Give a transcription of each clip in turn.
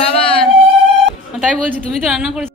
বাবা তাই বলছি, তুমি তো রান্না করেছো।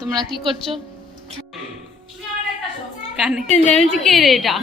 তোমরা কি করছো? কানে জানিস কে রে এটা?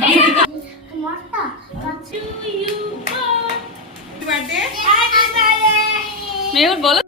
মেহুর বলো।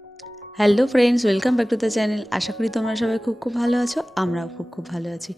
Hello friends, welcome back to the channel. আশা করি তোমরা সবাই খুব ভালো আছো, আমরাও খুব ভালো আছি।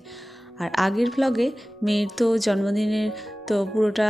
আর আগের ভ্লগে মেয়ের তো জন্মদিনের তো পুরোটা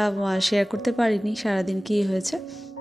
শেয়ার করতে পারিনি, সারাদিন কী হয়েছে।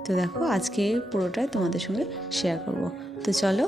তো দেখো আজকে পুরোটাই তোমাদের সঙ্গে শেয়ার করব। তো চলো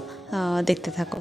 দেখতে থাকো।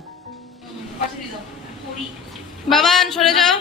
বাবা সরে যাও।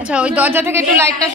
আচ্ছা ওই দরজা থেকে একটু লাইটটা।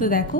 তো দেখো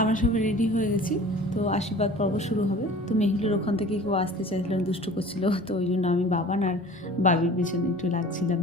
আমরা সবাই রেডি হয়ে গেছি, তো আশীর্বাদ পর্ব শুরু হবে। তো মেহুলের ওখান থেকে কেউ আসতে চাইছিলেন, দুষ্টু করছিল, তো ওই জন্য আমি বাবান আর বাবির পিছনে একটু লাগছিলাম।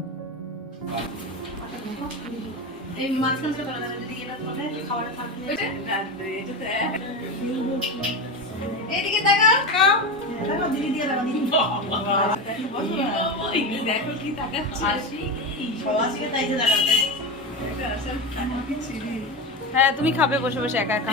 হ্যাঁ তুমি খাবে বসে বসে একা একা।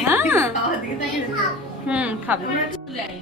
হ্যাঁ খাবে। হ্যাঁ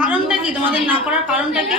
কারণটা কি তোমাদের না করার কারণটা কি?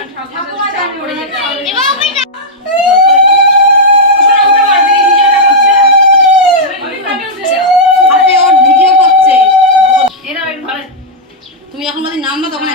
তুমি এখন যদি নাম না তখন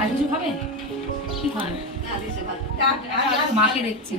আর কিছু খাবে? মাকে দেখছি,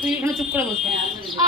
তুই এখানে চুপ করে বসবে।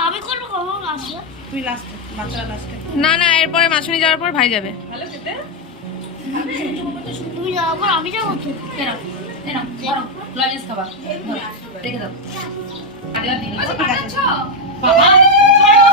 আমি করবো কখন আসবে? তুই লাস্ট, বাচ্চারা লাস্টে। না না এরপরে মাছুনি যাওয়ার পর ভাই যাবে। ভালো খেতে। তুমি যাওয়ার পর আমি যাবো তো। কেন কেন বড় লজেন্স খাবা দেখে দাও। আরে দিন ঠিক আছে বাবা চলো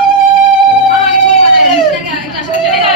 আমাকে ছবি পাঠাই নিচে একটা আসলে চলে যাও।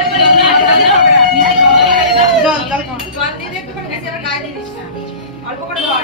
জল জল জল দিয়ে একটু করে গেছে আর গায়ে দিয়ে দিস না, অল্প করে ধর।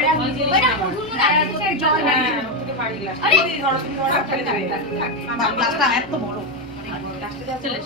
ওটা প্রথম না আছে জল লাগে তোকে পারি গ্লাস আরে ধরো তুমি ধরো ফেলে দেবে। আমার গ্লাসটা এত বড়, গ্লাসটা দিয়ে চলে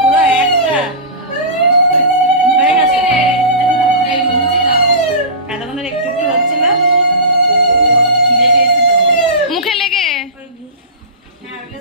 পুরো একটা হয়ে গেছে। এই মুছে দাও এতক্ষণ একটু একটু হচ্ছে না, খিদে পেয়েছে তো মুখে লেগে। হ্যাঁ ওটা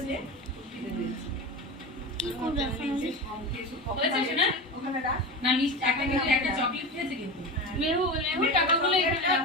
কি করবে এখন? হয়েছে না ওখানে রাখ না, মিষ্টি একটা চকলেট খেয়েছে কিন্তু। মেহু মেহু টাকাগুলো এখানে রাখ,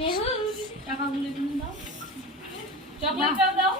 মেহু টাকাগুলো এখানে দাও, চকলেটটাও দাও।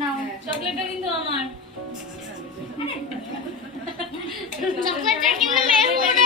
নাও চকলেটটা কিন্তু আমার। চকলেটটা কিন্তু মেহু করে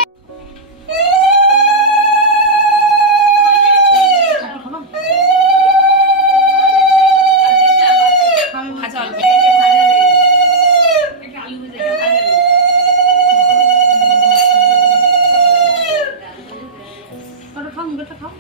খাও মুখটা খাও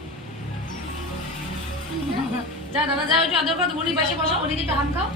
যা দাদা যাও একটু আদর করো বুড়ির পাশে বসো বুড়িকে একটু হাম খাও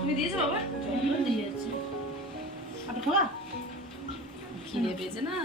তুমি দিয়েছো বাবা দিয়েছে আটা খাওয়া খিদে পেয়েছে না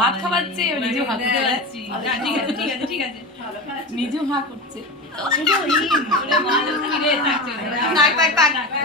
ভাত খাওয়াচ্ছে নিজেও ভাত খেতে পারছি ঠিক আছে নিজেও ভাত করছে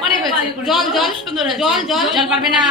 অনেক হয়েছে জল জল সুন্দর জল জল জল পারবে না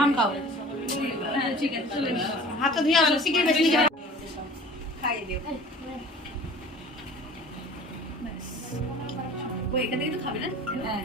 হাম খাও ঠিক আছে হাত ধুয়ে আসো শিখে বেশি খাইয়ে দিও ওই এখান থেকে তো খাবে না হ্যাঁ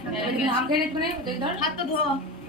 হাম খেয়ে নিতে ধর হাত তো ধো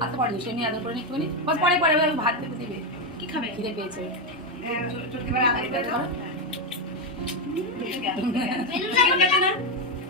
হাত তো পরে দিও সেমনি আদর করে নিতে বাস পরে পরে ভাত খেতে দিবে কি খাবে খিদে পেয়েছে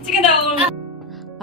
চিকেন দাও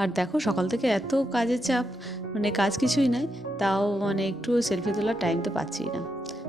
আর দেখো সকাল থেকে এত কাজের চাপ, মানে কাজ কিছুই নাই, তাও মানে একটু সেলফি তোলার টাইম তো পাচ্ছি না।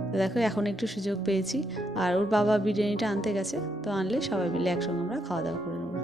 তো দেখো এখন একটু সুযোগ পেয়েছি। আর ওর বাবা বিরিয়ানিটা আনতে গেছে, তো আনলে সবাই মিলে একসঙ্গে আমরা খাওয়া দাওয়া করে নেবো।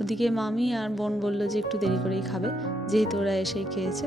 ওদিকে মামি আর বোন বললো যে একটু দেরি করেই খাবে, যেহেতু ওরা এসেই খেয়েছে।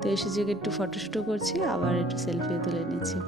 তো এসে যে একটু ফটোশ্যুটও করছি, আবার একটু সেলফিও তুলে নিচ্ছি।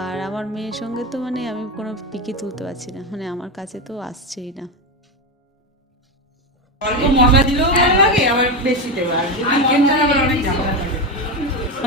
আর আমার মেয়ের সঙ্গে তো মানে আমি কোনো পিকই তুলতে পারছি না, মানে আমার কাছে তো আসছেই না।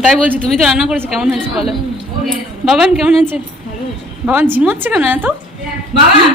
তাই বলছি, তুমি তো রান্না করেছো, কেমন হয়েছে বলো? বাবান কেমন হয়েছে? বাবান ঝিমোচ্ছে কেন এত?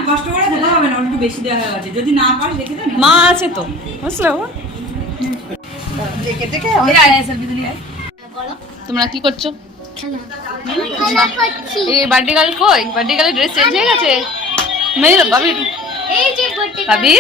কষ্ট করে খেতে হবে না, একটু বেশি দেওয়া হয়ে গেছে, যদি না পাস রেখে দে। মা আছে তো, বুঝলো? তোমরা কি করছো? এই বার্থডে গার্ল কই? বার্থডে গার্লের ড্রেস চেঞ্জ হয়ে গেছে। মেয়ে বাবি, বাবি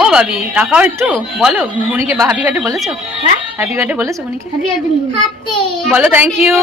ও বাবি তাকাও একটু, বলো মুনিকে হ্যাপি বার্থডে বলেছো? হ্যাঁ হ্যাপি বার্থডে বলেছো মুনিকে? বলো থ্যাংক ইউ,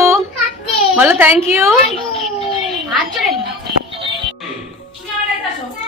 বলো থ্যাংক ইউ।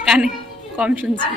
কানে কম শুনছি।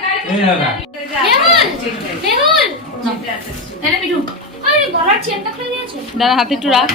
দাদা হাতে একটু রাখ,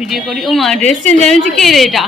ভিডিও করি। ও মা ড্রেস চেঞ্জ জানিয়েছি, কে রে এটা?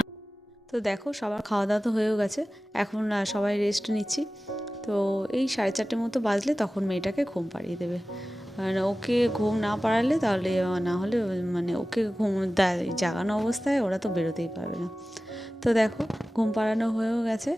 তো দেখো সবার খাওয়া দাওয়া তো হয়েও গেছে, এখন সবাই রেস্ট নিচ্ছি। তো এই 4:30 মতো বাজলে তখন মেয়েটাকে ঘুম পাড়িয়ে দেবে। মানে ওকে ঘুম না পাড়ালে তাহলে না হলে মানে ওকে ঘুম জাগানো অবস্থায় ওরা তো বেরোতেই পারবে না। তো দেখো ঘুম পাড়ানো হয়েও গেছে,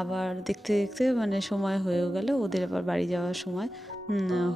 আবার দেখতে দেখতে মানে সময় হয়েও গেল, ওদের আবার বাড়ি যাওয়ার সময়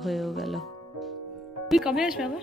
হয়েও গেল। তুমি কবে আসবে আবার?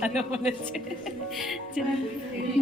ভালো বলেছে,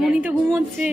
মনি তো ঘুমোচ্ছে।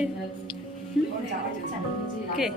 কে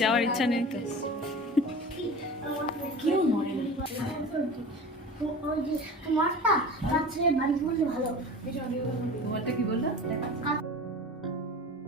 যাওয়ার ইচ্ছা নেই তো?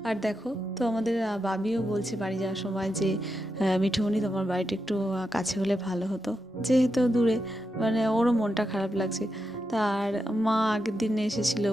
আর দেখো তো আমাদের বাবিও বলছে বাড়ি যাওয়ার সময় যে মিঠুমনি তোমার বাড়িটা একটু কাছে হলে ভালো হতো, যেহেতু দূরে মানে ওরও মনটা খারাপ লাগছে। তার মা আগের দিন এসেছিলো,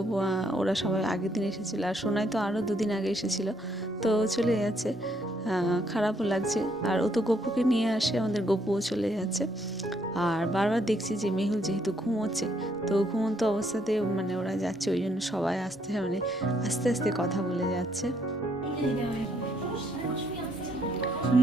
ওরা সবাই আগের দিন এসেছিলো, আর সোনাই তো আরও 2 দিন আগে এসেছিলো, তো চলে যাচ্ছে, খারাপও লাগছে। আর ও তো গপুকে নিয়ে আসে, আমাদের গপুও চলে যাচ্ছে। আর বারবার দেখছি যে মেহুল যেহেতু ঘুমোচ্ছে, তো ঘুমন্ত অবস্থাতে মানে ওরা যাচ্ছে, ওই জন্য সবাই আস্তে আস্তে কথা বলে যাচ্ছে।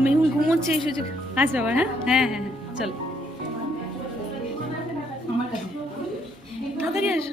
মেহুল ঘুমোচ্ছে এই সুযোগ আসবে আবার। হ্যাঁ হ্যাঁ হ্যাঁ চলো তাড়াতাড়ি আসো।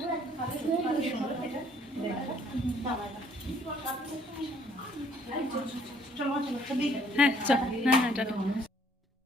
হ্যাঁ চল, হ্যাঁ হ্যাঁ টাটা।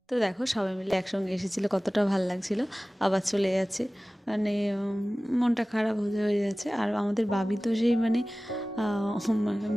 তো দেখো সবাই মিলে একসঙ্গে এসেছিলো, কতটা ভালো লাগছিলো। আবার চলে যাচ্ছে, মানে মনটা খারাপ হয়ে যাচ্ছে। আর আমাদের বাবি তো সেই মানে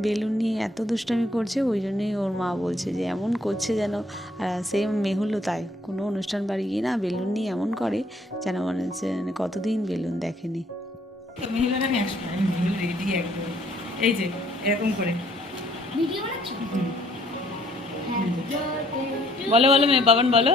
বেলুন নিয়ে এত দুষ্টামি করছে, ওই জন্যই ওর মা বলছে যে এমন করছে যেন, সেম মেহুলও তাই, কোনো অনুষ্ঠান বাড়ি গিয়ে না বেলুন নিয়ে এমন করে যেন মনে হচ্ছে মানে কতদিন বেলুন দেখেনি। এই যে এরকম করে বলো বলো মেয়ে বাবান বলো।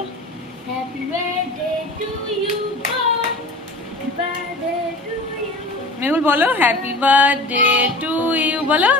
মেহুল বলো হ্যাপি বার্থডে টু ইউ, বলো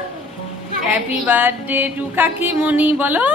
হ্যাপি বার্থডে টু কাকিমণি বলো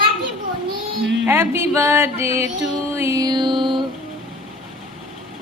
কাকি বনি হ্যাপি বার্থডে টু ইউ।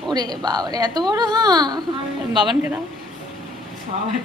ওরে বাবারে এত বড়, হ্যাঁ বাবানকে দাও, সবাই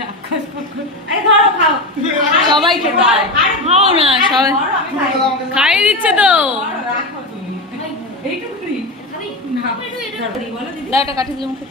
রাক্ষস কুকুর। আরে ধরো খাও। সবাইকে দাও, খাও না সবাই ধরো, আমি খাই। খাইয়ে দিচ্ছে তো। ধরো, রাখো তুমি। এইটুকুনি? না, ধরো, বলো দিদি। দাও একটা কাঠি দিলে মুখে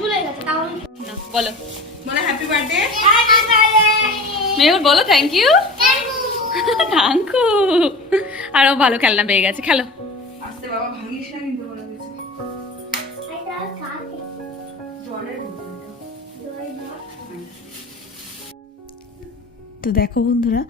ভুলে গেছে তাহলে না, বলো বলো হ্যাপি বার্থডে। মেহুর বলো থ্যাংক ইউ। থ্যাংকু। আরো ভালো খেলনা পেয়ে গেছে, খেলো। আস্তে বাবা, ভাঙিস না কিন্তু বলে দিয়েছে। জলের তো দেখো বন্ধুরা,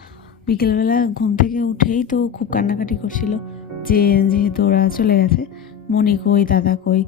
বিকেলবেলা ঘুম থেকে উঠেই তো খুব কান্নাকাটি করছিল যে যেহেতু ওরা চলে গেছে, মনি কই দাদা কই।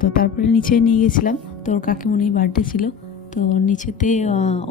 তো তারপরে নিচে নিয়ে গেছিলাম, তো ওর কাকিমণির বার্থডে ছিল, তো নিচেতে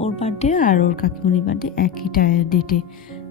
ওর বার্থডে আর ওর কাকিমণির বার্থডে একই ডেটে।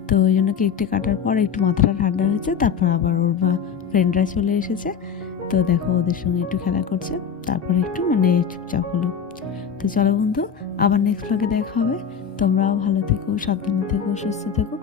তো ওই জন্য কেকটা কাটার পর একটু মাথাটা ঠান্ডা হয়েছে, তারপর আবার ওর ফ্রেন্ডরা চলে এসেছে। তো দেখো ওদের সঙ্গে একটু খেলা করছে, তারপরে একটু মানে চুপচাপ হলো। তো চলো বন্ধু, আবার নেক্সট ব্লগে দেখা হবে। তোমরাও ভালো থেকো, সাবধানে থেকো, সুস্থ থেকো।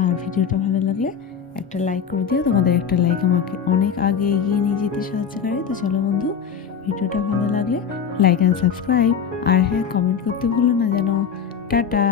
আর ভিডিওটা ভালো লাগলে একটা লাইক করে দিও, তোমাদের একটা লাইক আমাকে অনেক আগে এগিয়ে নিয়ে যেতে সাহায্য করে। তো চলো বন্ধু, ভিডিওটা ভালো লাগলে লাইক অ্যান্ড সাবস্ক্রাইব, আর হ্যাঁ কমেন্ট করতে ভুলো না যেন। টাটা।